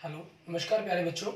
Hello, नमस्कार प्यारे बच्चों।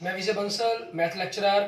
मैं Vijay Bansal, math lecturer,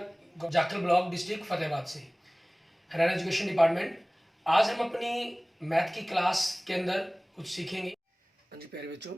Jakhal block, district Fatehabad से, हरियाणा एजुकेशन डिपार्टमेंट। आज हम अपनी मैथ की क्लास के अंदर कुछ सीखेंगे। हाँ जी प्यारे बच्चों,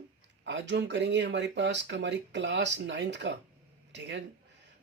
आज जो हम करेंगे हमारे पास हमारी क्लास 9th का, ठीक है,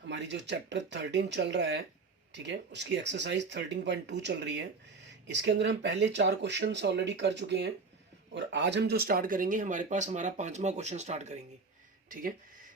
हमारी जो चैप्टर 13 चल रहा है, ठीक है, उसकी एक्सरसाइज 13.2 चल रही है। इसके अंदर हम पहले 4 क्वेश्चन ऑलरेडी कर चुके हैं और आज हम जो स्टार्ट करेंगे हमारे पास हमारा 5वां क्वेश्चन स्टार्ट करेंगे, ठीक है,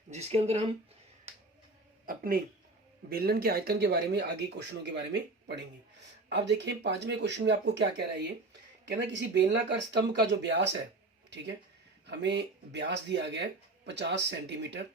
जिसके अंदर हम अपने बेलन के आयतन के बारे में आगे क्वेश्चनों के बारे में पढ़ेंगे। आप देखिए 5वें क्वेश्चन में आपको क्या कह रहा है, ये कहना किसी बेलनाकार स्तंभ का जो व्यास है, ठीक है, हमें व्यास दिया गया है 50 सेंटीमीटर।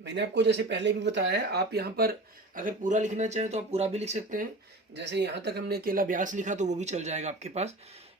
मैंने आपको जैसे पहले भी बताया है, आप यहाँ पर अगर पूरा लिखना चाहें तो आप पूरा भी लिख सकते हैं। जैसे यहाँ तक हमने अकेला व्यास लिखा तो वो भी चल जाएगा आपके पास,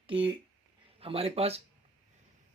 कि हमारे पास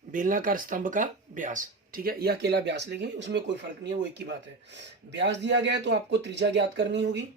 बेलनाकार स्तंभ का व्यास, ठीक है, यह अकेला व्यास लिखें, उसमें कोई फर्क नहीं है, वो एक ही बात है। व्यास दिया गया है तो आपको त्रिज्या ज्ञात करनी होगी,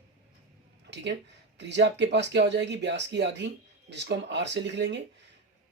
ठीक है। त्रिज्या आपके पास क्या हो जाएगी, व्यास की आधी, जिसको हम आर से लिख लेंगे।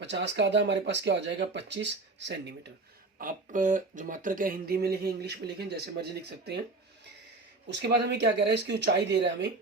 50 का आधा हमारे पास क्या हो जाएगा, 25 सेंटीमीटर। आप जो मात्रक है हिंदी में लिखें, इंग्लिश में लिखें, जैसे मर्जी लिख सकते हैं। उसके बाद हमें क्या कह रहा है, इसकी ऊंचाई दे रहा है हमें,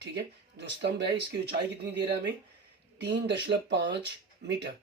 ठीक है, जो स्तंभ है इसकी ऊंचाई कितनी दे रहा है हमें, 3.5 मीटर,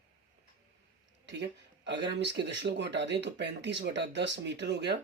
ठीक है। अगर हम इसके दशमलव को हटा दें तो 35/10 मीटर हो गया।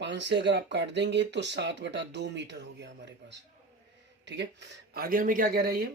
5 से अगर आप काट देंगे तो 7/2 मीटर हो गया हमारे पास, ठीक है। आगे हमें क्या कह रहा है, ये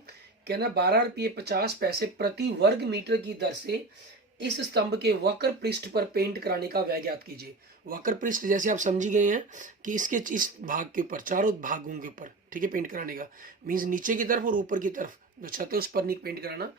कहना 12 रुपये 50 पैसे प्रति वर्ग मीटर की दर से इस स्तंभ के वक्र पृष्ठ पर पेंट कराने का व्यय ज्ञात कीजिए। वक्र पृष्ठ जैसे आप समझ गए हैं कि इसके इस भाग के ऊपर, चारों भागों के ऊपर, ठीक है, पेंट कराने का मीन्स नीचे की तरफ और ऊपर की तरफ जो छत है उस पर नहीं पेंट कराना।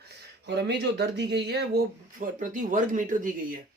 और हमें जो दर दी गई है वो प्रति वर्ग मीटर दी गई है।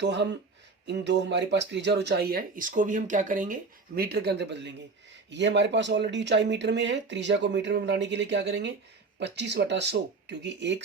तो हम इन दो हमारे पास त्रिज्या और ऊंचाई है, इसको भी हम क्या करेंगे, मीटर के अंदर बदलेंगे। ये हमारे पास ऑलरेडी ऊंचाई मीटर में है, त्रिज्या को मीटर में बनाने के लिए क्या करेंगे, 25/100, क्योंकि 1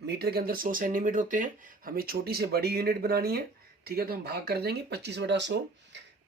मीटर के अंदर 100 सेंटीमीटर होते हैं, हमें छोटी से बड़ी यूनिट बनानी है, ठीक है। तो हम भाग कर देंगे 25/100,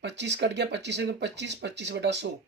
25 कट गया, 25 से 25, 25/100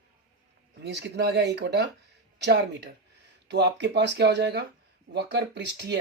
मीन्स कितना आ गया, 1/4 मीटर। तो आपके पास क्या हो जाएगा, वक्र पृष्ठीय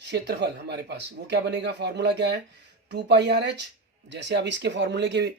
क्षेत्रफल हमारे पास वो क्या बनेगा, फार्मूला क्या है, 2πRh। जैसे आप इसके फार्मूले के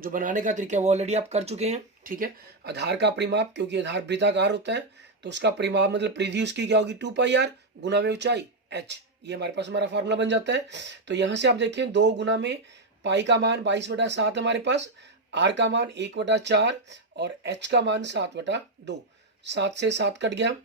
जो बनाने का तरीका वो ऑलरेडी आप कर चुके हैं, ठीक है। आधार का परिमाप, क्योंकि आधार वृत्ताकार होता है तो उसका परिमाप मतलब परिधि उसकी क्या होगी, 2πr गुना में ऊंचाई h, ये हमारे पास हमारा फार्मूला बन जाता है। तो यहाँ से आप देखें 2 गुना में पाई का मान 22/7 हमारे पास, आर का मान 1/4 और एच का मान 7/2। 7 से 7 कट गया,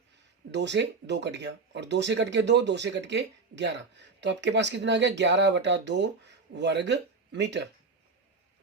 2 से 2 कट गया, और 2 से कट के 2, 2 से कट के 11, तो आपके पास कितना आ गया, 11/2 वर्ग मीटर,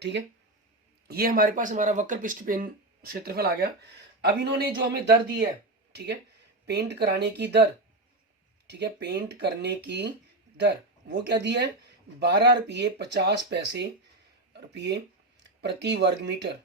ठीक है। ये हमारे पास हमारा वक्र पृष्ठ पेंट क्षेत्रफल आ गया। अब इन्होंने जो हमें दर दी है, ठीक है, पेंट कराने की दर, ठीक है, पेंट करने की दर वो क्या दी है, 12 रुपये 50 पैसे प्रति वर्ग मीटर।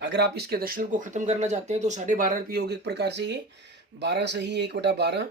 अगर आप इसके दशमलव को खत्म करना चाहते हैं तो 12.5 रुपये होगी एक प्रकार से, ये 12 सही 1/12,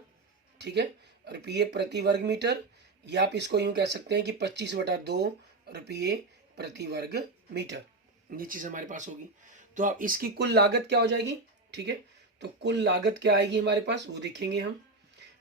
ठीक है, रुपये प्रति वर्ग मीटर, या आप इसको यूं कह सकते हैं कि 25/2 रुपये प्रति वर्ग मीटर, ये चीज हमारे पास होगी। तो आप इसकी कुल लागत क्या हो जाएगी, ठीक है। तो कुल लागत क्या आएगी हमारे पास वो देखेंगे हम।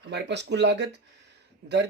हमारे पास कुल लागत दर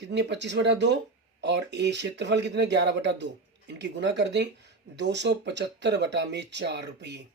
कितनी, 25/2 और ए क्षेत्रफल कितने, 11/2, इनकी गुना कर दें 275/4 रुपये,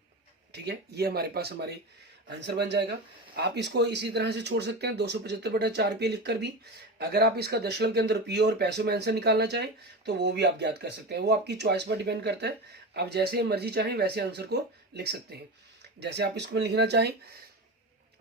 ठीक है। ये हमारे पास हमारे आंसर बन जाएगा। आप इसको इसी तरह से छोड़ सकते हैं 275/4 रुपये लिखकर भी। अगर आप इसका दशमलव के अंदर रुपये और पैसों में आंसर निकालना चाहें तो वो भी आप ज्ञात कर सकते हैं, वो आपकी चॉइस पर डिपेंड करता है। आप जैसे मर्जी चाहें वैसे आंसर को लिख सकते हैं। जैसे आप इसको लिखना चाहें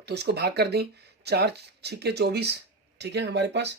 तो इसको भाग कर दें, 4×6=24, ठीक है, हमारे पास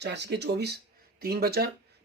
4×6=24, 3 बचा,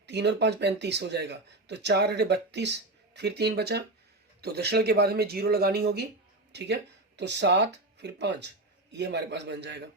3 और 5 35 हो जाएगा, तो 4×32, फिर 3 बचा, तो दशमलव के बाद हमें 0 लगानी होगी, ठीक है, तो 7 फिर 5, ये हमारे पास बन जाएगा,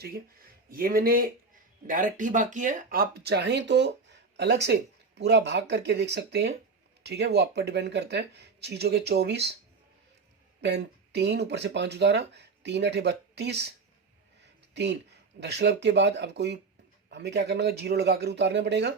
ठीक है। ये मैंने डायरेक्ट ही भाग किया है, आप चाहें तो अलग से पूरा भाग करके देख सकते हैं, ठीक है, वो आप पर डिपेंड करता है। 6×24, 3 ऊपर से 5 उतारा, 3×8=32, 3 दशमलव के बाद अब कोई हमें क्या करना होगा, 0 लगाकर उतारना पड़ेगा,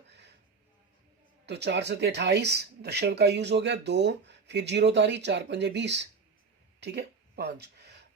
तो 4×7=28, दशमलव का यूज हो गया, 2 फिर 0 उतारी, 4×5=20, ठीक है, 5।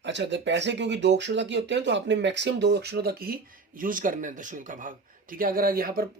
अच्छा, तो पैसे क्योंकि 2 अक्षरों तक ही होते हैं तो आपने मैक्सिमम 2 अक्षरों तक ही यूज करना है दशमलव का भाग, ठीक है। अगर यहाँ पर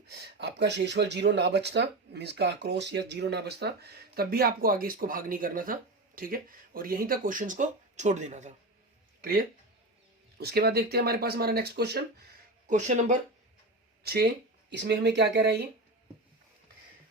आपका शेषफल 0 ना बचता, मीन्स का क्रॉस या 0 ना बचता, तब भी आपको आगे इसको भाग नहीं करना था, ठीक है, और यहीं तक क्वेश्चंस को छोड़ देना था। क्लियर। उसके बाद देखते हैं हमारे पास हमारा नेक्स्ट क्वेश्चन, क्वेश्चन नंबर 6। इसमें हमें क्या कह रहा है, ये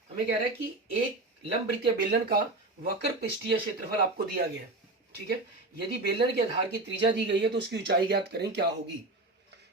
हमें कह रहा है कि एक लंबवृत्तीय बेलन का वक्र पृष्ठीय क्षेत्रफल आपको दिया गया है, ठीक है। यदि बेलन के आधार की त्रिज्या दी गई है तो उसकी ऊंचाई ज्ञात करें, क्या होगी।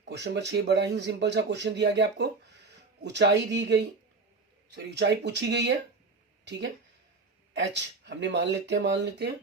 क्वेश्चन नंबर 6 बड़ा ही सिंपल सा क्वेश्चन दिया गया आपको, ऊंचाई दी गई, सॉरी ऊंचाई पूछी गई है, ठीक है, h हमने मान लेते हैं,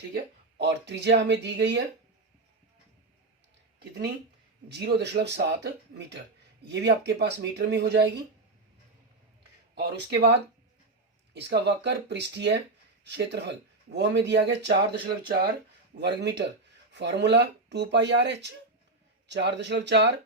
ठीक है, और त्रिज्या हमें दी गई है कितनी, 0.7 मीटर, ये भी आपके पास मीटर में हो जाएगी। और उसके बाद इसका वक्र पृष्ठीय क्षेत्रफल वो हमें दिया गया 4.4 वर्ग मीटर। फॉर्मूला 2πr/h, 4.4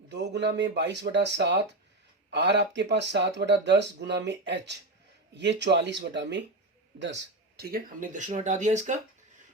2 गुना में 22/7, r आपके पास 7/10 गुना में h, ये 44/10, ठीक है। हमने दशमलव हटा दिया इसका।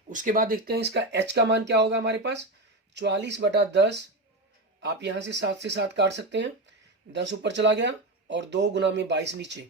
उसके बाद देखते हैं इसका h का मान क्या होगा हमारे पास, 44/10, आप यहाँ से 7 से 7 काट सकते हैं, 10 ऊपर चला गया और 2 गुना में 22 नीचे,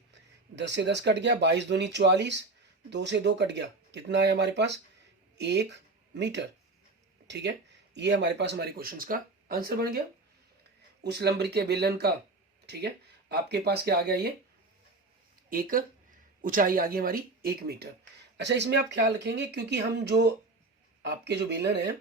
10 से 10 कट गया, 22 दूनी 44, 2 से 2 कट गया, कितना है हमारे पास 1 मीटर, ठीक है। ये हमारे पास हमारे क्वेश्चन का आंसर बन गया। उस लंबवृत्तीय बेलन का, ठीक है, आपके पास क्या आ गया, ये एक ऊंचाई आ गई हमारी 1 मीटर। अच्छा, इसमें आप ख्याल रखेंगे क्योंकि हम जो आपके जो बेलन है,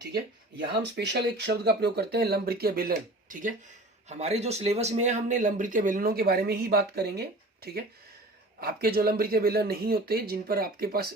ठीक है, यहाँ हम स्पेशल एक शब्द का प्रयोग करते हैं लंबवृत्तीय बेलन, ठीक है। हमारे जो सिलेबस में है हमने लंबवृत्तीय बेलनों के बारे में ही बात करेंगे, ठीक है। आपके जो लंबवृत्तीय बेलन नहीं होते, जिन पर आपके पास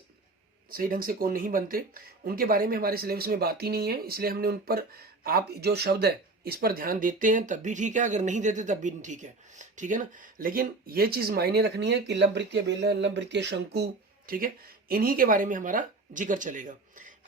सही ढंग से कोण नहीं बनते, उनके बारे में हमारे सिलेबस में बात ही नहीं है, इसलिए हमने उन पर, आप जो शब्द है इस पर ध्यान देते हैं तब भी ठीक है, अगर नहीं देते तब भी ठीक है, ठीक है ना। लेकिन ये चीज़ मायने रखनी है कि लंबवृत्तीय बेलन, लंबवृत्तीय शंकु, ठीक है, इन्हीं के बारे में हमारा जिक्र चलेगा।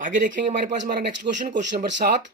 आगे देखेंगे हमारे पास हमारा next question, question number 7।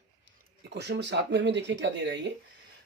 Question number 7 में हमें देखिए क्या दे रहा है, ये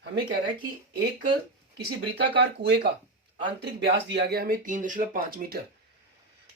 हमें कह रहा है कि एक किसी वृत्ताकार कुएं का आंतरिक व्यास दिया गया हमें 3.5 मीटर,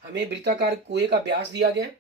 हमें वृत्ताकार कुएं का व्यास दिया गया,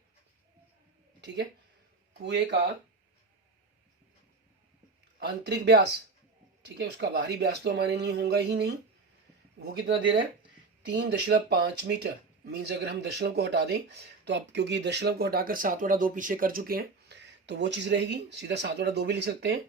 ठीक है, कुएं का आंतरिक व्यास, ठीक है, उसका बाहरी व्यास तो हमारे नहीं होगा ही नहीं, वो कितना दे रहा है 3.5 मीटर। मीन्स अगर हम दशमलव को हटा दें तो आप, क्योंकि दशमलव को हटाकर 7/2 पीछे कर चुके हैं, तो वो चीज़ रहेगी, सीधा 7/2 भी लिख सकते हैं,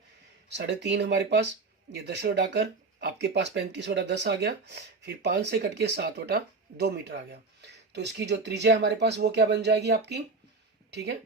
3.5 हमारे पास, ये दशमलव हटाकर आपके पास 35/10 आ गया, फिर 5 से कट के 7/2 मीटर आ गया। तो इसकी जो त्रिज्या हमारे पास वो क्या बन जाएगी आपकी, ठीक है,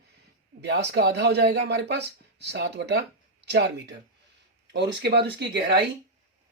व्यास का आधा हो जाएगा हमारे पास 7/4 मीटर। और उसके बाद उसकी गहराई,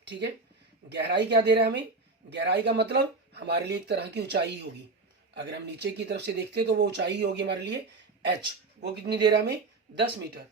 ठीक है, गहराई क्या दे रहा है हमें, गहराई का मतलब हमारे लिए एक तरह की ऊंचाई होगी, अगर हम नीचे की तरफ से देखते हैं तो वो ऊंचाई होगी हमारे लिए h, वो कितनी दे रहा है हमें 10 मीटर।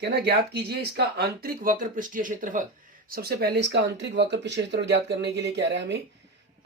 कहना ज्ञात कीजिए इसका आंतरिक वक्र पृष्ठीय क्षेत्रफल। सबसे पहले इसका आंतरिक वक्र पृष्ठीय क्षेत्रफल ज्ञात करने के लिए कह रहा है हमें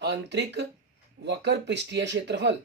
आंतरिक वक्र पृष्ठीय क्षेत्रफल,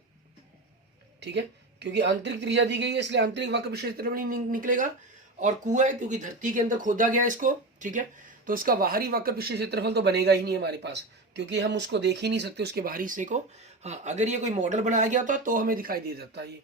ठीक है, क्योंकि आंतरिक त्रिज्या दी गई है इसलिए आंतरिक वक्र पृष्ठीय क्षेत्रफल नहीं निकलेगा। और कुआं है क्योंकि धरती के अंदर खोदा गया इसको, ठीक है, तो उसका बाहरी वक्र पृष्ठीय क्षेत्रफल तो बनेगा ही नहीं हमारे पास, क्योंकि हम उसको देख ही नहीं सकते उसके बाहरी हिस्से को। हाँ, अगर ये कोई मॉडल बनाया गया था तो हमें दिखाई दे जाता है ये,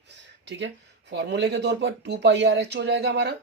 ठीक है। फॉर्मूले के तौर पर 2πr/h हो जाएगा हमारा,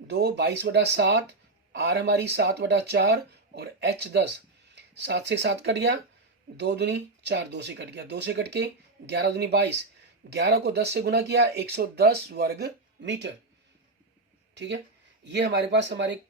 2 22/7, r हमारी 7/4 और h 10, 7 से 7 कट गया, 2 दूनी 4, 2 से कट गया, 2 से कट के 11 दूनी 22, 11 को 10 से गुना किया 110 वर्ग मीटर, ठीक है। ये हमारे पास हमारे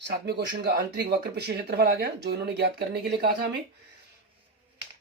7वें क्वेश्चन का आंतरिक वक्र पृष्ठीय क्षेत्रफल आ गया, जो इन्होंने ज्ञात करने के लिए कहा था हमें।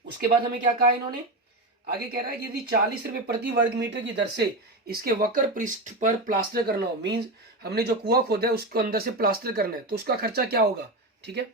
उसके बाद हमें क्या कहा इन्होंने, आगे कह रहा है कि यदि 40 रुपए प्रति वर्ग मीटर की दर से इसके वक्र पृष्ठ पर प्लास्टर करना हो, मीन्स हमने जो कुआं खोदा है उसको अंदर से प्लास्टर करना है, तो उसका खर्चा क्या होगा, ठीक है।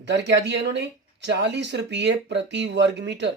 दर क्या दिया इन्होंने 40 रुपये प्रति वर्ग मीटर,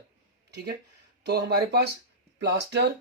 ठीक है। तो हमारे पास प्लास्टर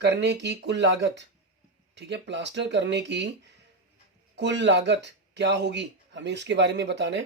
करने की कुल लागत, ठीक है, प्लास्टर करने की कुल लागत क्या होगी हमें उसके बारे में बताना है।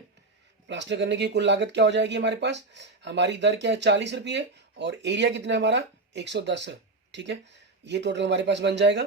प्लास्टर करने की कुल लागत क्या हो जाएगी हमारे पास, हमारी दर क्या है 40 रुपये और एरिया कितना है हमारा 110, ठीक है। ये टोटल हमारे पास बन जाएगा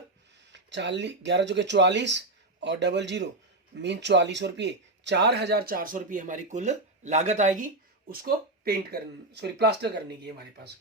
11 जो कि 44 और 00 मीन 44 रुपये, 4400 रुपये हमारी कुल लागत आएगी उसको पेंट करने, सॉरी प्लास्टर करने की हमारे पास।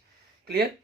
क्लियर।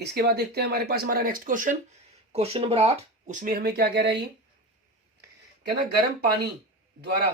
इसके बाद देखते हैं हमारे पास हमारा नेक्स्ट क्वेश्चन, क्वेश्चन नंबर 8। उसमें हमें क्या कह रहा है, ये कहना गर्म पानी द्वारा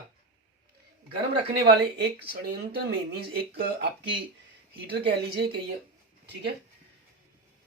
गर्म रखने वाले एक संयंत्र में, मीन्स एक आपकी हीटर कह लीजिए कि ये, ठीक है,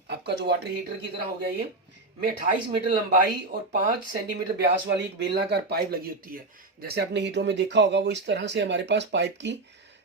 आपका जो वाटर हीटर की तरह हो गया ये, में 28 मीटर लंबाई और 5 सेंटीमीटर व्यास वाली एक बेलनाकार पाइप लगी होती है। जैसे आपने हीटरों में देखा होगा, वो इस तरह से हमारे पास पाइप की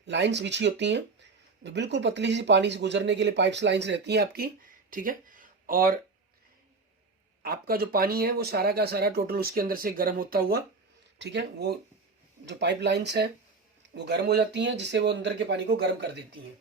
लाइंस बिछी होती हैं, तो बिल्कुल पतली सी पानी से गुजरने के लिए पाइप्स लाइंस रहती हैं आपकी, ठीक है। और आपका जो पानी है वो सारा का सारा टोटल उसके अंदर से गर्म होता हुआ, ठीक है, वो जो पाइप लाइंस है वो गर्म हो जाती हैं, जिससे वो अंदर के पानी को गर्म कर देती हैं।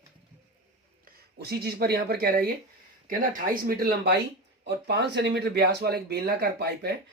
उसी चीज़ पर यहाँ पर कह रहा है ये, कहना 28 मीटर लंबाई और 5 सेंटीमीटर व्यास वाला एक बेलनाकार पाइप है।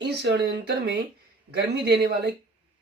इस संयंत्र में गर्मी देने वाले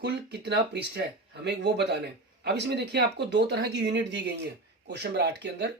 कुल कितना पृष्ठ है, हमें वो बताना है। अब इसमें देखिए आपको दो तरह की यूनिट दी गई है क्वेश्चन नंबर 8 के अंदर,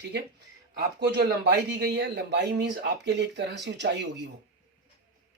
ठीक है। आपको जो लंबाई दी गई है, लंबाई मीन्स आपके लिए एक तरह से ऊंचाई होगी वो,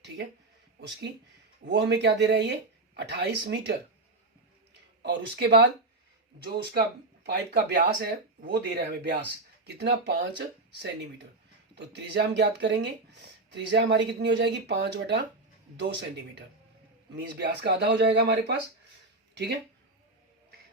ठीक है, उसकी, वो हमें क्या दे रहा है ये 28 मीटर। और उसके बाद जो उसका पाइप का व्यास है वो दे रहा है हमें, व्यास कितना 5 सेंटीमीटर। तो त्रिज्या हम ज्ञात करेंगे, त्रिज्या हमारी कितनी हो जाएगी 5/2 सेंटीमीटर, मीन्स व्यास का आधा हो जाएगा हमारे पास, ठीक है।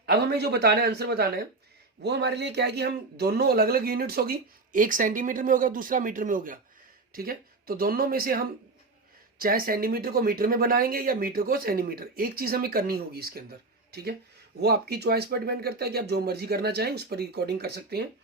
अब हमें जो बताना है, आंसर बताना है, वो हमारे लिए क्या है कि हम दोनों अलग अलग यूनिट्स होगी, एक सेंटीमीटर में होगा, दूसरा मीटर में हो गया, ठीक है। तो दोनों में से हम चाहे सेंटीमीटर को मीटर में बनाएंगे या मीटर को सेंटीमीटर, एक चीज हमें करनी होगी इसके अंदर, ठीक है। वो आपकी चॉइस पर डिपेंड करता है कि आप जो मर्जी करना चाहें उस पर रिकॉर्डिंग कर सकते हैं।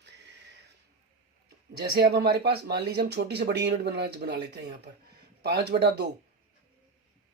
जैसे अब हमारे पास मान लीजिए हम छोटी से बड़ी यूनिट बना लेते हैं यहाँ पर 5/2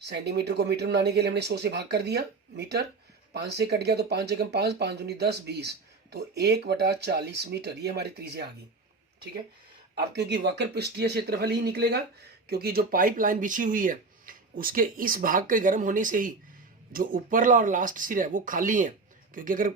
सेंटीमीटर को मीटर बनाने के लिए हमने 100 से भाग कर दिया, मीटर 5 से कट गया तो 5 एकम 5, 5 दूनी 10, 20, तो 1/40 मीटर, ये हमारी त्रिज्या आ गई, ठीक है। अब क्योंकि वक्र पृष्ठीय क्षेत्रफल ही निकलेगा, क्योंकि जो पाइप लाइन बिछी हुई है उसके इस भाग के गर्म होने से ही जो ऊपरला और लास्ट सिर है वो खाली है, क्योंकि अगर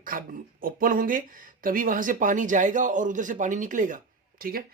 ओपन होंगे तभी वहां से पानी जाएगा और उधर से पानी निकलेगा, ठीक है।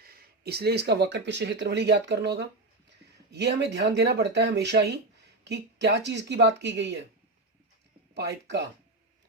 इसलिए इसका वक्र पृष्ठीय क्षेत्रफल ही ज्ञात करना होगा। ये हमें ध्यान देना पड़ता है हमेशा ही कि क्या चीज की बात की गई है, पाइप का,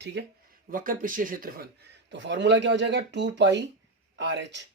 ठीक है, वक्र पृष्ठीय क्षेत्रफल। तो फॉर्मूला क्या हो जाएगा 2πRh,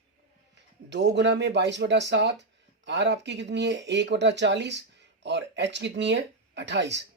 2 गुना में 22/7, आर आपकी कितनी है 1/40 और h कितनी है 28।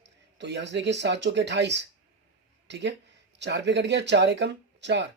तो यहां से देखिए 7 चौके 28, ठीक है, 4 पे कट गया, 4 एकम 4,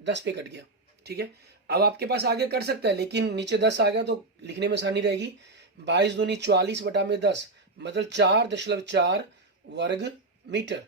10 पे कट गया, ठीक है। अब आपके पास आगे कर सकता है, लेकिन नीचे 10 आ गया तो लिखने में आसानी रहेगी। 22 दूनी 40/10 मतलब 4.4 वर्ग मीटर,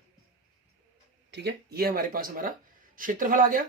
ठीक है। ये हमारे पास हमारा क्षेत्रफल आ गया,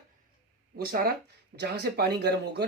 वो सारा जहां से पानी गर्म होगा,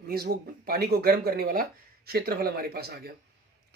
मीन्स वो पानी को गर्म करने वाला क्षेत्रफल हमारे पास आ गया,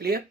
क्लियर।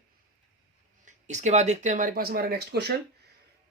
इसके बाद देखते हैं हमारे पास हमारा नेक्स्ट क्वेश्चन,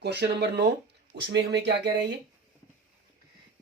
क्वेश्चन नंबर 9। उसमें हमें क्या कह रहा है ये,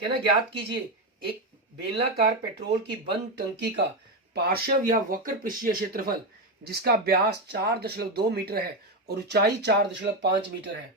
कहना ज्ञात कीजिए एक बेलनाकार पेट्रोल की बंद टंकी का पार्श्व या वक्र पृष्ठीय क्षेत्रफल जिसका व्यास 4.2 मीटर है और ऊंचाई 4.5 मीटर है,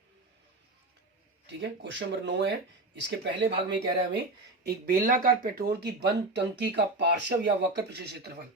ठीक है। क्वेश्चन नंबर 9 है। इसके पहले भाग में कह रहा है हमें एक बेलनाकार पेट्रोल की बंद टंकी का पार्श्व या वक्र पृष्ठीय क्षेत्रफल,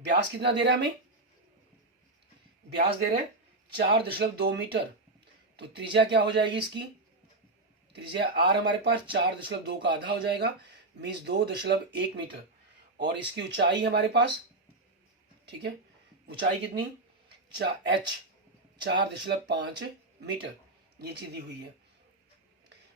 व्यास कितना दे रहा है हमें, व्यास दे रहे हैं 4.2 मीटर। तो त्रिज्या क्या हो जाएगी इसकी, त्रिज्या आर हमारे पास 4.2 का आधा हो जाएगा, मीन्स 2.1 मीटर। और इसकी ऊंचाई हमारे पास, ठीक है, ऊंचाई कितनी h 4.5 मीटर, ये चीज दी हुई है।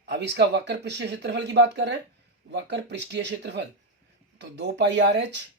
अब इसका वक्र पृष्ठीय क्षेत्रफल की बात कर रहे हैं, वक्र पृष्ठीय क्षेत्रफल, तो 2πRh,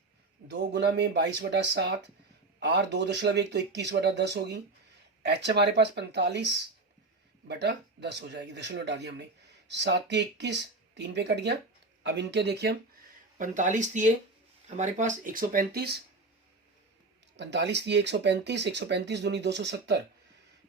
2 गुना में 22/7, आर 2.1 तो 21/10 होगी, h हमारे पास 45/10 हो जाएगी, दशमलव हटा दिया हमने, 7 × 21, 3 पे कट गया। अब इनके देखिए हम 45 दिए हमारे पास 135, 45 दिए 135, 135 दूनी 270,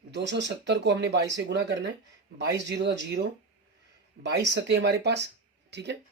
270 को हमने 22 से गुना करना है, 22 0 का 0, 22 सतह हमारे पास, ठीक है।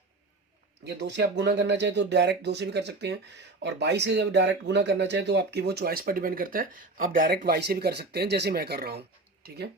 ये 2 से आप गुना करना चाहे तो डायरेक्ट 2 से भी कर सकते हैं, और 22 से जब डायरेक्ट गुना करना चाहे तो आपकी वो चॉइस पर डिपेंड करता है, आप डायरेक्ट y से भी कर सकते हैं जैसे मैं कर रहा हूँ, ठीक है।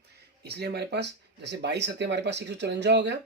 इसलिए हमारे पास जैसे 22 सतह हमारे पास 154 हो गया,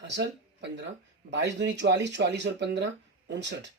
हासिल 15, 22 दूनी 44, 44 और 15 59,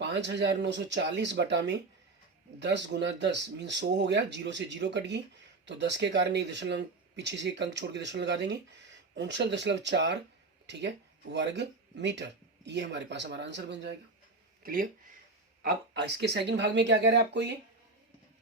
5940 बटा में 10 गुना 10 मीन 100 हो गया, 0 से 0 कट गई, तो 10 के कारण एक दशमलव पीछे से एक अंक छोड़ के दशमलव लगा देंगे, 59.4, ठीक है, वर्ग मीटर। ये हमारे पास हमारा आंसर बन जाएगा, क्लियर। अब इसके सेकंड भाग में क्या कह रहा है आपको ये,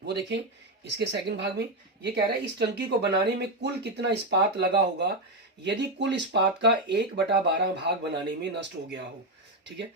वो देखें। इसके सेकंड भाग में ये कह रहा है इस टंकी को बनाने में कुल कितना इस्पात लगा होगा यदि कुल इस्पात का 1/12 भाग बनाने में नष्ट हो गया हो। ठीक है,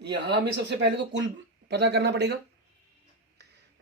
यहाँ हमें सबसे पहले तो कुल पता करना पड़ेगा।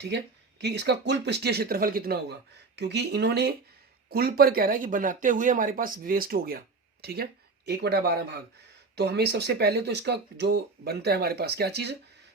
ठीक है, कि इसका कुल पृष्ठीय क्षेत्रफल कितना होगा, क्योंकि इन्होंने कुल पर कह रहा है कि बनाते हुए हमारे पास वेस्ट हो गया। ठीक है, 1/12 भाग। तो हमें सबसे पहले तो इसका जो बनता है हमारे पास क्या चीज़,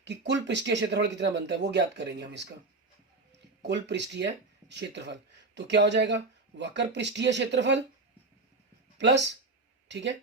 कि कुल पृष्ठीय क्षेत्रफल कितना बनता है वो ज्ञात करेंगे हम। इसका कुल पृष्ठीय क्षेत्रफल तो क्या हो जाएगा, वक्र पृष्ठीय क्षेत्रफल प्लस, ठीक है,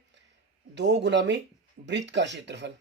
2 गुना में वृत्त का क्षेत्रफल,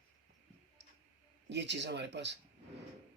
ये चीज हमारे पास।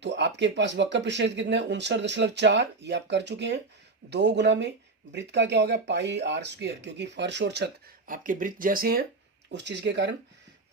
तो आपके पास वक्र पृष्ठीय कितना है, 59.4, ये आप कर चुके हैं। 2 गुना में वृत्त का क्या हो गया, पाई आर स्क्वायर, क्योंकि फर्श और छत आपके वृत्त जैसे हैं उस चीज के कारण।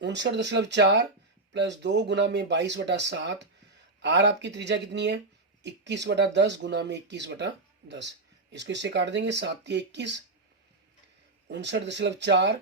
59.4 प्लस 2 गुना में 22/7। आर आपकी त्रिज्या कितनी है, 21/10 गुना में 21/10। इसको इससे काट देंगे, 7×21, 59.4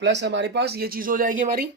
प्लस हमारे पास ये चीज हो जाएगी हमारी।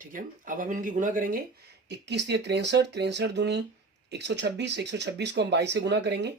ठीक है, अब हम इनकी गुना करेंगे। 21 ये 63, 63 दूनी 126, 126 को हम 22 से गुना करेंगे।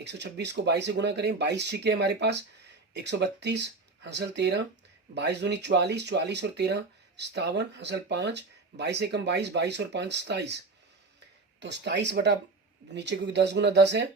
126 को 22 से गुना करें, 22 छिके हमारे पास 132, हंसल 13, 22 दूनी 44, 44 और 13 57, हंसल 5, 22 से कम 22, 22 और 5 27। तो 27 बटा नीचे क्योंकि 10 गुना 10 है,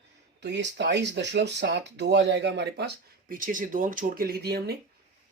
तो ये 27.72 आ जाएगा हमारे पास। पीछे से 2 अंक छोड़ के लिख दिए हमने।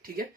ठीक है,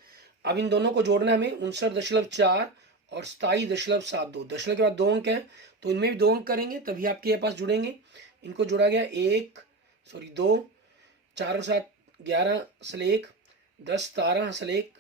अब इन दोनों को जोड़ना है हमें, 59.4 और 27.72। दशमलव के बाद 2 अंक है, तो इनमें भी 2 अंक करेंगे तभी आपके पास जुड़ेंगे। इनको जोड़ा गया 2, 4 और 7 11 हसल 1, 10 17 हसल 1।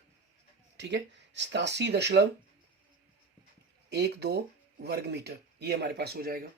ठीक है, 87.12 वर्ग मीटर ये हमारे पास हो जाएगा।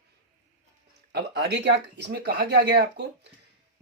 अब आगे क्या इसमें कहा क्या गया है आपको,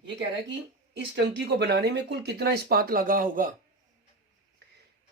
ये कह रहा है कि इस टंकी को बनाने में कुल कितना इस्पात लगा होगा।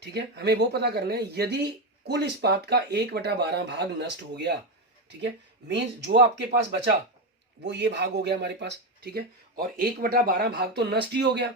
ठीक है, हमें वो पता करना है। यदि कुल इस्पात का 1/12 भाग नष्ट हो गया, ठीक है, मीन्स जो आपके पास बचा वो ये भाग हो गया हमारे पास। ठीक है, और 1/12 भाग तो नष्ट ही हो गया।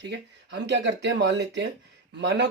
ठीक है, हम क्या करते हैं, मान लेते हैं माना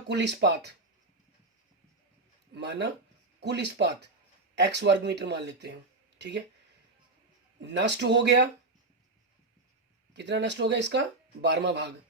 कुल इस्पात x वर्ग मीटर मान लेते हैं। ठीक है, नष्ट हो गया, कितना नष्ट हो गया, इसका 12वां भाग।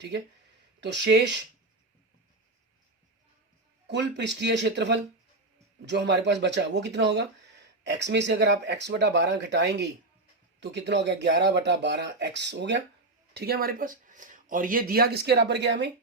ठीक है, तो शेष कुल पृष्ठीय क्षेत्रफल जो हमारे पास बचा वो कितना होगा, x में से अगर आप x/12 घटाएंगे तो कितना हो गया, 11/12 x हो गया। ठीक है हमारे पास, और ये दिया किसके बराबर गया हमें,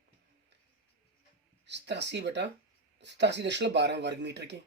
87/12 वर्ग मीटर के।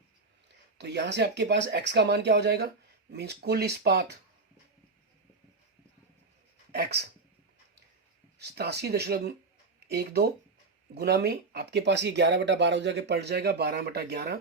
तो यहां से आपके पास x का मान क्या हो जाएगा, मीन्स कुल इस्पात x 87.12 गुना में आपके पास ये 11/12 हो जाके पड़ जाएगा 12/11।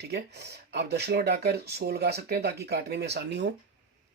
ठीक है, आप दशमलव हटाकर 100 लगा सकते हैं ताकि काटने में आसानी हो।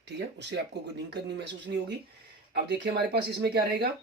ठीक है, उससे आपको कोई दिक्कत नहीं महसूस नहीं होगी। अब देखिए हमारे पास इसमें क्या रहेगा,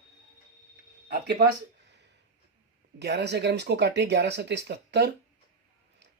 आपके पास 11 से अगर हम इसको काटें, 11 7 77,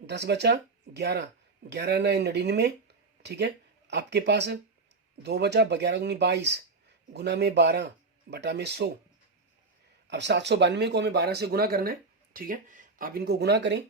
10 बचा 11, 11 9 99। ठीक है, आपके पास 2 बचा, 11 दूनी 22 गुना में 12 बटा में 100। अब 792 को हमें 12 से गुना करना है। ठीक है, आप इनको गुना करें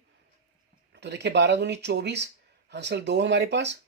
तो देखिए 12 दूनी 24, हंसल 2 हमारे पास।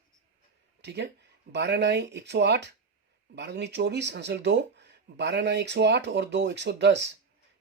ठीक है, 12 9 108, 12 दूनी 24 हंसल 2, 12 9 108 और 2 110।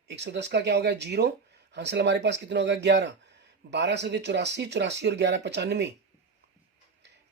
110 का क्या होगा, 0, हंसल हमारे पास कितना होगा, 11, 12 से 84, 84 और 11 95,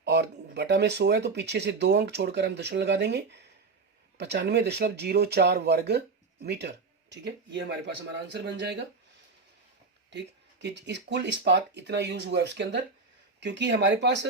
और बटा में 100 है तो पीछे से 2 अंक छोड़कर हम दशमलव लगा देंगे, 95.04 वर्ग मीटर। ठीक है, ये हमारे पास हमारा आंसर बन जाएगा। ठीक, कि इस कुल इस्पात इतना यूज हुआ है उसके अंदर, क्योंकि हमारे पास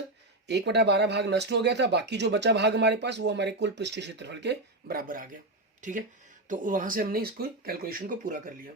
1/12 भाग नष्ट हो गया था, बाकी जो बचा भाग हमारे पास वो हमारे कुल पृष्ठीय क्षेत्रफल के बराबर आ गया। ठीक है, तो वहां से हमने इसको कैलकुलेशन को पूरा कर लिया।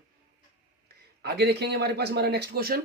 आगे देखेंगे हमारे पास हमारा नेक्स्ट क्वेश्चन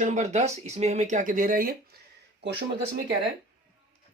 नंबर 10। इसमें हमें क्या क्या दे रहा है, ये क्वेश्चन नंबर 10 में कह रहा है,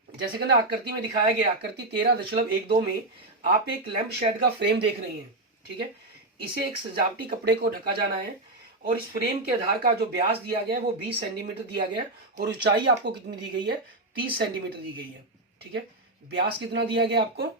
जैसे कहना आकृति में दिखाया गया, आकृति 13.12 में आप एक लैंप शेड का फ्रेम देख रही हैं। ठीक है, इसे एक सजावटी कपड़े को ढका जाना है, और इस फ्रेम के आधार का जो व्यास दिया गया है वो 20 सेंटीमीटर दिया गया है, और ऊंचाई आपको कितनी दी गई है, 30 सेंटीमीटर दी गई है। ठीक है, व्यास कितना दिया गया आपको,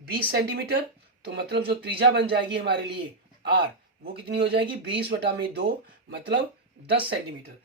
20 सेंटीमीटर। तो मतलब जो त्रिज्या बन जाएगी हमारे लिए r, वो कितनी हो जाएगी, 20/2 मतलब 10 सेंटीमीटर।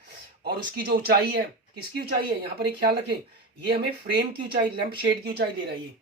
और उसकी जो ऊंचाई है, किसकी ऊंचाई है, यहाँ पर एक ख्याल रखें, ये हमें फ्रेम की ऊंचाई, लैंप शेड की ऊंचाई दे रही है।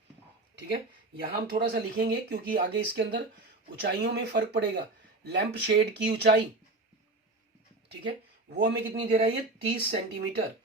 ठीक है, यहाँ हम थोड़ा सा लिखेंगे क्योंकि आगे इसके अंदर ऊंचाइयों में फर्क पड़ेगा, लैंप शेड की ऊंचाई, ठीक है, वो हमें कितनी दे रहा है ये 30 सेंटीमीटर।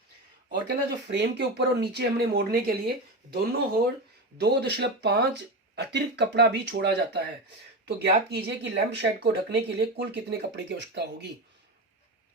और कहना जो फ्रेम के ऊपर और नीचे हमने मोड़ने के लिए दोनों होल 2.5 अतिरिक्त कपड़ा भी छोड़ा जाता है। तो ज्ञात कीजिए कि लैंप शेड को ढकने के लिए कुल कितने कपड़े की आवश्यकता होगी।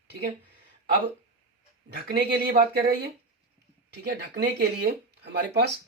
ठीक है, अब ढकने के लिए बात कर रहे हैं ये, ठीक है, ढकने के लिए हमारे पास,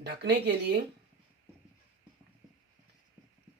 ढकने के लिए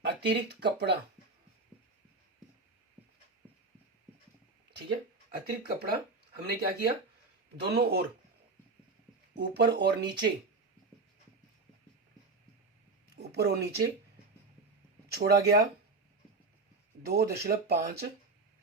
अतिरिक्त कपड़ा, ठीक है, अतिरिक्त कपड़ा हमने क्या किया, दोनों ओर, ऊपर और नीचे, ऊपर और नीचे छोड़ा गया 2.5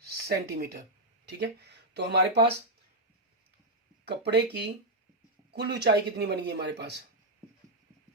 सेंटीमीटर। ठीक है, तो हमारे पास कपड़े की कुल ऊंचाई कितनी बन गई हमारे पास,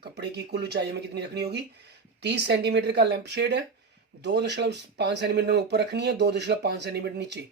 कपड़े की कुल ऊंचाई हमें कितनी रखनी होगी, 30 सेंटीमीटर का लैंप शेड है, 2.5 सेंटीमीटर में ऊपर रखनी है, 2.5 सेंटीमीटर नीचे,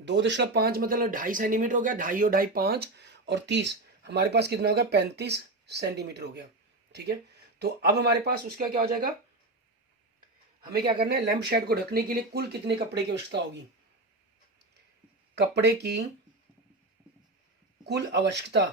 2.5 मतलब 2.5 सेंटीमीटर हो गया, 2.5 और 2.5 5 और 30, हमारे पास कितना हो गया 35 सेंटीमीटर हो गया। ठीक है, तो अब हमारे पास उसका क्या हो जाएगा, हमें क्या करना है, लैंप शेड को ढकने के लिए कुल कितने कपड़े की आवश्यकता होगी, कपड़े की कुल आवश्यकता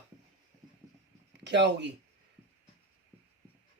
क्या होगी।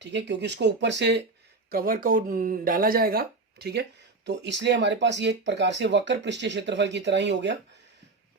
ठीक है, क्योंकि उसको ऊपर से कवर को डाला जाएगा। ठीक है, तो इसलिए हमारे पास ये एक प्रकार से वक्र पृष्ठीय क्षेत्रफल की तरह ही हो गया,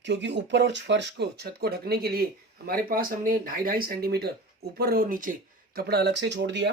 क्योंकि ऊपर और फर्श को, छत को ढकने के लिए हमारे पास हमने 2.5 सेंटीमीटर ऊपर और नीचे कपड़ा अलग से छोड़ दिया,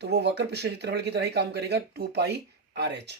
तो वो वक्र पृष्ठीय क्षेत्रफल की तरह ही काम करेगा, 2πRh।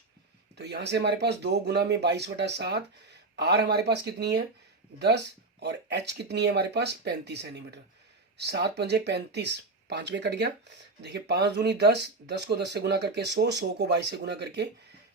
तो यहाँ से हमारे पास 2 गुना में 22/7, आर हमारे पास कितनी है 10, और एच कितनी है हमारे पास 35 सेंटीमीटर। 7 पंजे 35, 5 में कट गया, देखिए 5 दूनी 10, 10 को 10 से गुना करके 100, 100 को 22 से गुना करके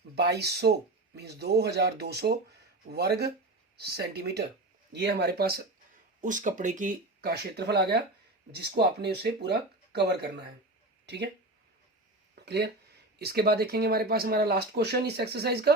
2200 मीन्स 2200 वर्ग सेंटीमीटर। ये हमारे पास उस कपड़े की का क्षेत्रफल आ गया जिसको आपने उसे पूरा कवर करना है। ठीक है, क्लियर। इसके बाद देखेंगे हमारे पास हमारा लास्ट क्वेश्चन इस एक्सरसाइज का,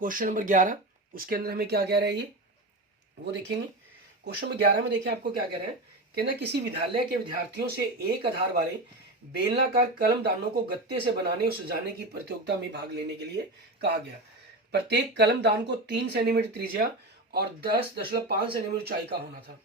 क्वेश्चन नंबर 11। उसके अंदर हमें क्या कह रहा है ये वो देखेंगे। क्वेश्चन नंबर 11 में देखिए आपको क्या कह रहा है, कहना किसी विद्यालय के विद्यार्थियों से एक आधार वाले बेलनाकार कलमदानों को गत्ते से बनाने और सजाने की प्रतियोगिता में भाग लेने के लिए कहा गया। प्रत्येक कलमदान को 3 सेंटीमीटर त्रिज्या और 10.5 सेंटीमीटर ऊंचाई का होना था।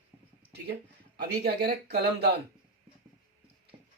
ठीक है, अब ये क्या कह रहा है, कलमदान,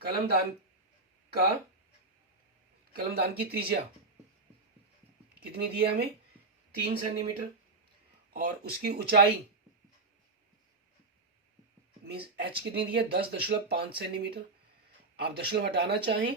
कलमदान का, कलमदान की त्रिज्या कितनी दी है हमें 3 सेंटीमीटर, और उसकी ऊंचाई मीन्स एच कितनी दी है 10.5 सेंटीमीटर। आप दशमलव हटाना चाहें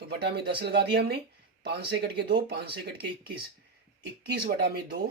तो बटा में 10 लगा दिया हमने, 5 से कट के 2, 5 से कट के 21, 21 बटा में 2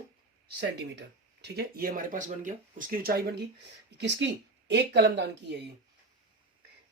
सेंटीमीटर। ठीक है, ये हमारे पास बन गया, उसकी ऊंचाई बन गई, किसकी, एक कलमदान की है ये।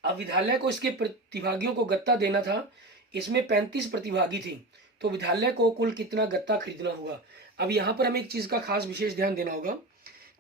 अब विद्यालय को इसके प्रतिभागियों को गत्ता देना था, इसमें 35 प्रतिभागी थे, तो विद्यालय को कुल कितना गत्ता खरीदना होगा। अब यहाँ पर हमें एक चीज का खास विशेष ध्यान देना होगा,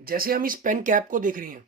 जैसे हम इस पेन कैप को देख रहे हैं,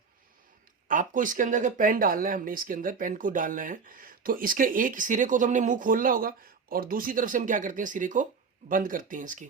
आपको इसके अंदर अगर पेन डालना है, हमने इसके अंदर पेन को डालना है, तो इसके एक सिरे को तो हमने मुंह खोलना होगा, और दूसरी तरफ से हम क्या करते हैं, सिरे को बंद करते हैं इसके।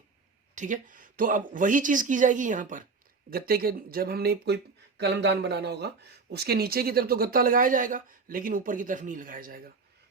ठीक है, तो अब वही चीज की जाएगी यहाँ पर गत्ते के, जब हमने कोई कलमदान बनाना होगा, उसके नीचे की तरफ तो गत्ता लगाया जाएगा, लेकिन ऊपर की तरफ नहीं लगाया जाएगा।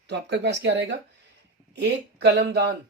तो आपके पास क्या रहेगा, एक कलमदान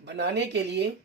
बनाने के लिए,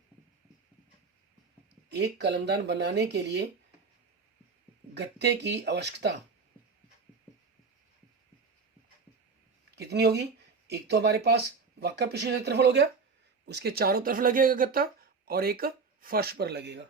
एक कलमदान बनाने के लिए गत्ते की आवश्यकता कितनी होगी, एक तो हमारे पास वक्र पृष्ठीय क्षेत्रफल हो गया, उसके चारों तरफ लगेगा गत्ता, और एक फर्श पर लगेगा,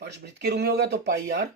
फर्श वृत्त के रूप में होगा तो πr²।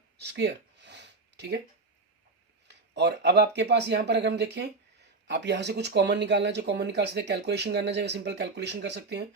ठीक है, और अब आपके पास यहाँ पर अगर हम देखें, आप यहाँ से कुछ कॉमन निकालना चाहे कॉमन निकाल सकते हैं, कैलकुलेशन करना चाहे सिंपल कैलकुलेशन कर सकते हैं,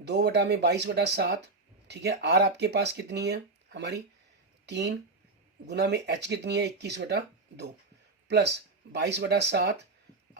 2 बटा में 22/7। ठीक है, आर आपके पास कितनी है हमारी 3, गुना में एच कितनी है 21/2, प्लस 22/7,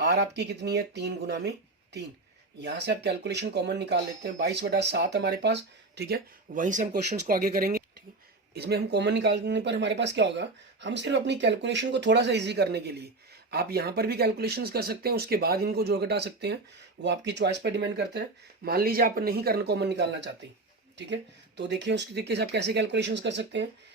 आर आपकी कितनी है 3 गुना में 3। यहाँ से आप कैलकुलेशन कॉमन निकाल लेते हैं, 22/7 हमारे पास। ठीक है, वहीं से हम क्वेश्चंस को आगे करेंगे। ठीक है, इसमें हम कॉमन निकालने पर हमारे पास क्या होगा, हम सिर्फ अपनी कैलकुलेशन को थोड़ा सा इजी करने के लिए आप यहाँ पर भी कैलकुलेशंस कर सकते हैं, उसके बाद इनको जोड़ घटा सकते हैं, वो आपकी चॉइस पर डिपेंड करता है। मान लीजिए आप नहीं करना, कॉमन निकालना चाहते हैं, ठीक है, तो देखिए उस तरीके से आप कैसे कैलकुलेशंस कर सकते हैं।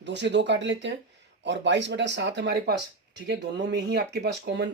2 से 2 काट लेते हैं, और 22/7 हमारे पास, ठीक है, दोनों में ही आपके पास कॉमन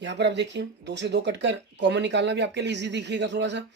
यहाँ पर आप देखिए 2 से 2 कटकर कॉमन निकालना भी आपके लिए इजी दिखेगा थोड़ा सा।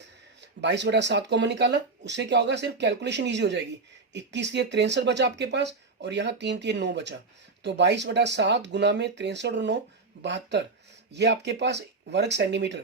22/7 कॉमन निकाला, उससे क्या होगा, सिर्फ कैलकुलेशन ईजी हो जाएगी। 21 ये 63 बचा आपके पास, और यहाँ 3 3 9 बचा। तो 22/7 गुना में 63 और 9 72, ये आपके पास वर्ग सेंटीमीटर।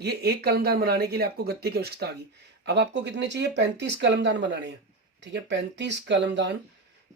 ये एक कलमदान बनाने के लिए आपको गत्ते की आवश्यकता आ गई। अब आपको कितने चाहिए, 35 कलमदान बनाने हैं। ठीक है, 35 कलमदान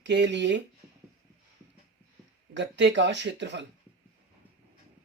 के लिए गत्ते का क्षेत्रफल,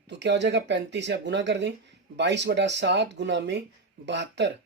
तो क्या हो जाएगा, 35 से आप गुना कर दें, 22/7 गुना में 72,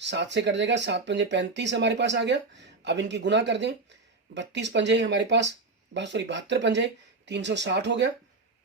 7 से कट जाएगा, 7 पंजे 35 हमारे पास आ गया। अब इनकी गुना कर दें, 32 पंजे हमारे पास, 72 पंजे 360 हो गया।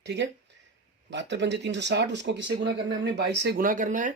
ठीक है, 72 पंजे 360, उसको किससे गुना करना है, हमने 22 से गुना करना है।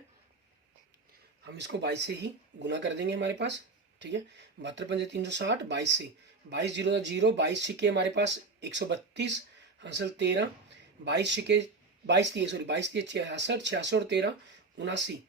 हम इसको 22 से ही गुना कर देंगे हमारे पास। ठीक है, 72 पंजे 360, 22 से, 22 0 0, 22 छिके हमारे पास 132, हासिल 13, 22 छिके 22 दिए, सॉरी 22 दिए 66, 66 और 13 79,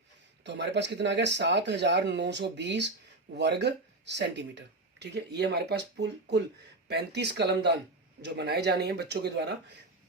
तो हमारे पास कितना आ गया, 7920 वर्ग सेंटीमीटर। ठीक है, ये हमारे पास कुल 35 कलमदान जो बनाए जाने हैं बच्चों के द्वारा,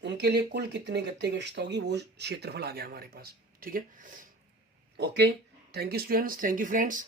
उनके लिए कुल कितने गत्ते की आवश्यकता होगी, वो क्षेत्रफल आ गया हमारे पास। ठीक है, okay, thank you students, thank you friends.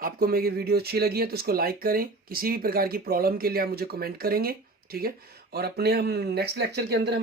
आपको मेरी वीडियो अच्छी लगी है तो इसको लाइक करें। किसी भी प्रकार की प्रॉब्लम के लिए आप मुझे कमेंट करेंगे। ठीक है, और अपने हम नेक्स्ट लेक्चर के अंदर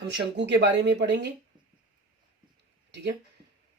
हम शंकु के बारे में पढ़ेंगे। ठीक है,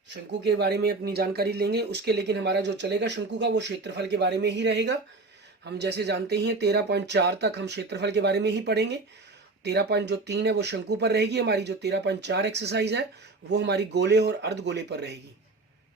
शंकु के बारे में अपनी जानकारी लेंगे उसके, लेकिन हमारा जो चलेगा शंकु का वो क्षेत्रफल के बारे में ही रहेगा। हम जैसे जानते ही हैं 13.4 तक हम क्षेत्रफल के बारे में ही पढ़ेंगे। 13.3 है वो शंकु पर रहेगी हमारी। जो 13.4 एक्सरसाइज है वो हमारी गोले और अर्धगोले पर रहेगी।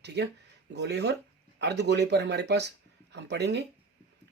ठीक है, गोले और अर्धगोले पर हमारे पास हम पढ़ेंगे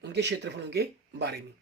उनके क्षेत्रफलों के बारे में।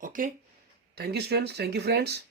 Okay, thank you students, thank you friends.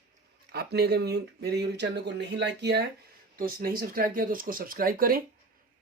आपने अगर मेरे यूट्यूब चैनल को नहीं लाइक किया है तो नहीं सब्सक्राइब किया तो उसको सब्सक्राइब करें।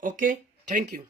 Okay, thank you.